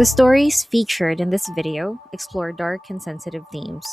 The stories featured in this video explore dark and sensitive themes.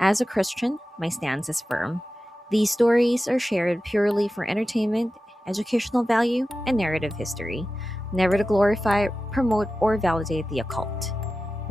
As a Christian, my stance is firm. These stories are shared purely for entertainment, educational value, and narrative history, never to glorify, promote, or validate the occult.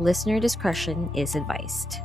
Listener discretion is advised.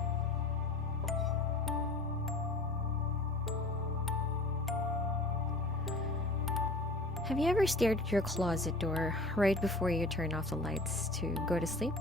Have you ever stared at your closet door right before you turn off the lights to go to sleep?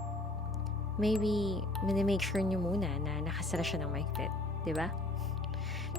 Maybe minimake sure nyo muna na nakasara siya ng mahigpit, di ba?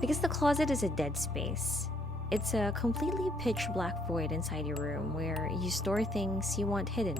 Because the closet is a dead space. It's a completely pitch black void inside your room where you store things you want hidden.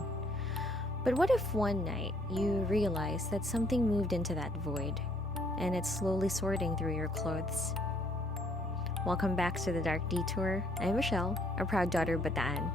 But what if one night you realize that something moved into that void and it's slowly sorting through your clothes? Welcome back to the Dark Detour. I'm Michelle, a proud daughter of Bataan.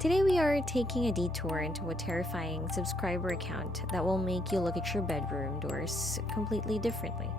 Today we are taking a detour into a terrifying subscriber account that will make you look at your bedroom doors completely differently.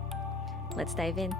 Let's dive in.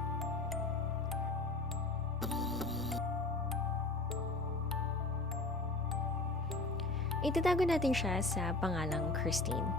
Itatago natin siya sa pangalang Christine.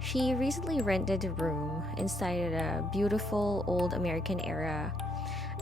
She recently rented a room inside a beautiful old American-era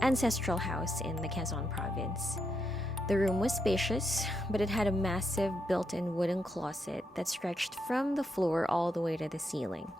ancestral house in the Quezon province. The room was spacious, but it had a massive built-in wooden closet that stretched from the floor all the way to the ceiling.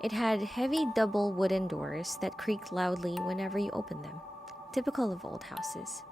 It had heavy double wooden doors that creaked loudly whenever you opened them, typical of old houses.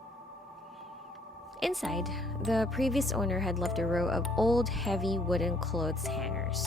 Inside, the previous owner had left a row of old, heavy wooden clothes hangers.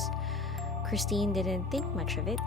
Christine didn't think much of it,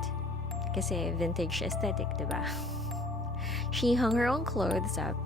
kasi vintage aesthetic, diba? She hung her own clothes up,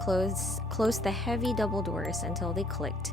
closed the heavy double doors until they clicked,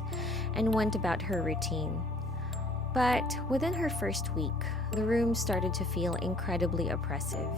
and went about her routine. But within her first week, the room started to feel incredibly oppressive.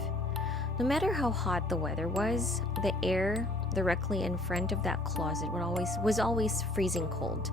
No matter how hot the weather was, the air directly in front of that closet was always freezing cold,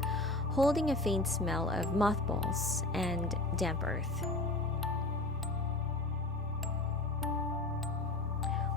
holding a faint smell of mothballs and damp earth.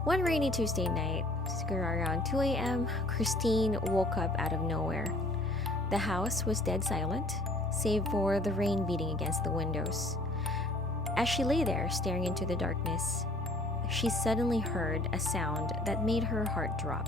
One rainy Tuesday night, around 2 a.m., Christine woke up out of nowhere. The house was dead silent, save for the rain beating against the windows. As she lay there staring into the darkness, she suddenly heard a sound that made her heart drop.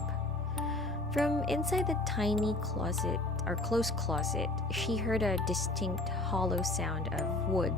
From inside the tiny closet, or closed closet, she heard a distinct hollow sound of wood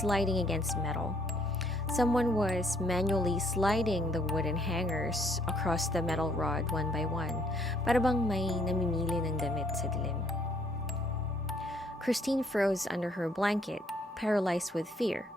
sliding against metal. Someone was manually sliding the wooden hangers across the metal rod one by one, para bang may namimili ng damit sa dilim. Christine froze under her blanket, paralyzed with fear.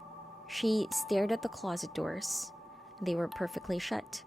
She stared at the closet doors. They were perfectly shut.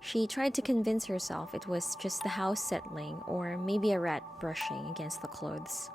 She tried to convince herself it was just the house settling or maybe a rat brushing against the clothes.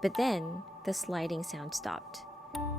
But then, the sliding sound stopped.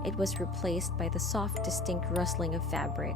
It was replaced by the soft, distinct rustling of fabric,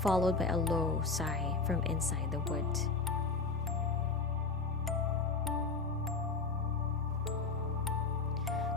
followed by a low sigh from inside the wood.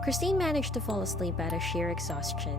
Christine managed to fall asleep out of sheer exhaustion.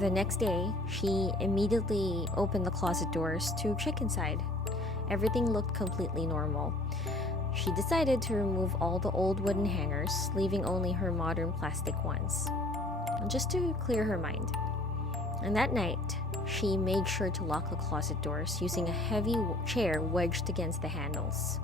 The next day, she immediately opened the closet doors to check inside. Everything looked completely normal. She decided to remove all the old wooden hangers, leaving only her modern plastic ones, just to clear her mind. And that night, she made sure to lock the closet doors using a heavy chair wedged against the handles.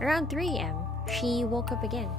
Around 3 a.m., she woke up again,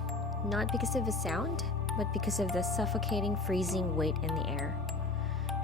not because of the sound, but because of the suffocating, freezing weight in the air.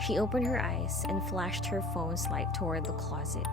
She opened her eyes and flashed her phone's light toward the closet.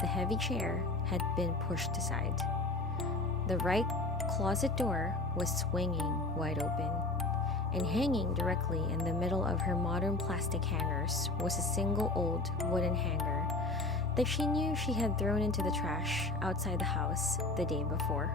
The heavy chair had been pushed aside. The right closet door was swinging wide open, and hanging directly in the middle of her modern plastic hangers was a single old wooden hanger that she knew she had thrown into the trash outside the house the day before.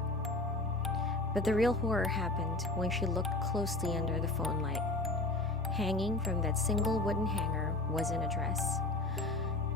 But the real horror happened when she looked closely under the phone light. Hanging from that single wooden hanger was an address.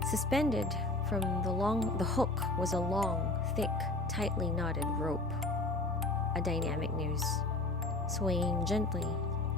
Suspended from the hook was a long, thick, tightly knotted rope. A dynamic noose, swaying gently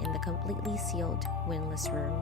in the completely sealed, windless room,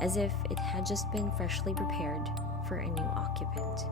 as if it had just been freshly prepared for a new occupant.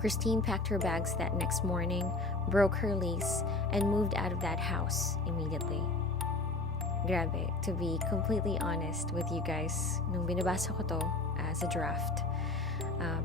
Christine packed her bags that next morning, broke her lease, and moved out of that house immediately. Grabe, to be completely honest with you guys, nung binabasa ko to as a draft,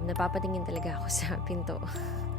napapatingin talaga ako sa pinto.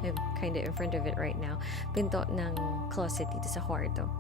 I'm kind of in front of it right now. Pinto ng closet dito sa kwarto.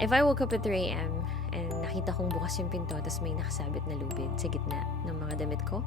If I woke up at 3 a.m. and nakita kong bukas yung pinto tapos may nakasabit na lubid sa gitna ng mga damit ko,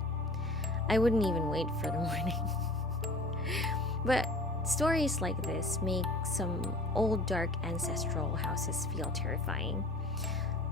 I wouldn't even wait for the morning. But stories like this make some old dark ancestral houses feel terrifying.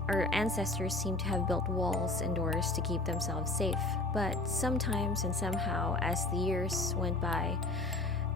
Our ancestors seem to have built walls and doors to keep themselves safe, but sometimes and somehow, as the years went by,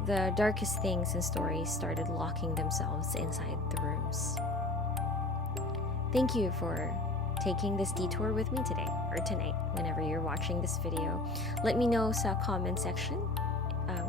the darkest things and stories started locking themselves inside the rooms. Thank you for taking this detour with me today or tonight, whenever you're watching this video. Let me know sa comment section.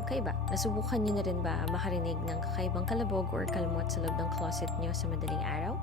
Kayo ba? Nasubukan nyo na rin ba makarinig ng kakaibang kalabog or kalmot sa loob ng closet nyo sa madaling araw?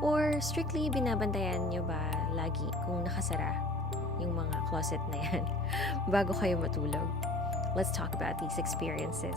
Or strictly binabantayan nyo ba lagi kung nakasara yung mga closet na yan bago kayo matulog? Let's talk about these experiences.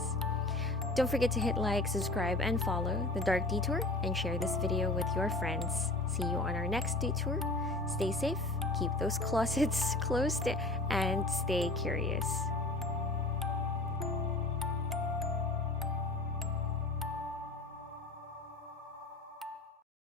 Don't forget to hit like, subscribe, and follow The Dark Detour and share this video with your friends. See you on our next detour. Stay safe, keep those closets closed, and stay curious.